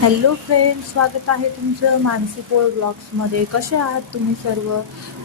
Hello friend, स्वागत आहे तुमचं मानसी पोळ ब्लॉग्समध्ये. कसे आहात तुम्ही सर्व?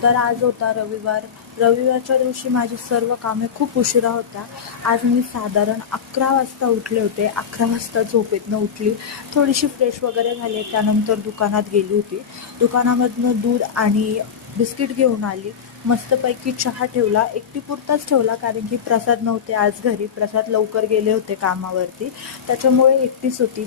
तर आज होता रविवार. रविवारच्या दिवशी माझी सर्व कामे खूप उशिरा होत्या. आज मी साधारण 11 वाजता उठले होते. 11 वाजता झोपेतनं उठली, थोडीशी फ्रेश वगैरे झाले. त्यानंतर दुकानात गेली होती. दुकानामधनं दूध आणि बिस्किट घेऊन आली. मस्तपैकी चहा ठेवला, एकटीपुरताच ठेवला, कारण की प्रसाद नव्हते आज घरी. प्रसाद लवकर गेले होते कामावरती, त्याच्यामुळे एकटीच होती.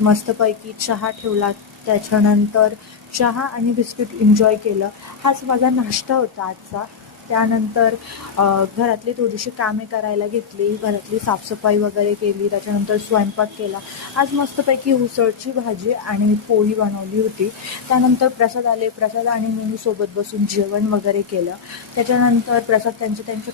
मस्तपैकी चहा ठेवला, त्याच्यानंतर चहा आणि बिस्किट एन्जॉय केलं. हाच माझा नाश्ता होता आजचा. त्यानंतर घरातली थोडीशी कामे करायला घेतली, घरातली साफसफाई वगैरे केली, त्याच्यानंतर स्वयंपाक केला. आज मस्तपैकी उसळची भाजी आणि पोळी बनवली होती. त्यानंतर प्रसाद आले, प्रसाद आणि मी सोबत बसून जेवण वगैरे केलं. त्याच्यानंतर प्रसाद त्यांच्या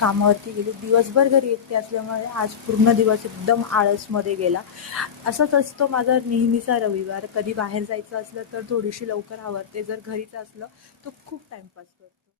कामावरती गेले. दिवसभर घरी एकटे असल्यामुळे आज पूर्ण दिवस एकदम आळसमध्ये गेला. असाच असतो माझा नेहमीचा रविवार. कधी बाहेर जायचं असलं तर थोडीशी लवकर आवरते, जर घरीच असलं तर खूप टाईमपास करते.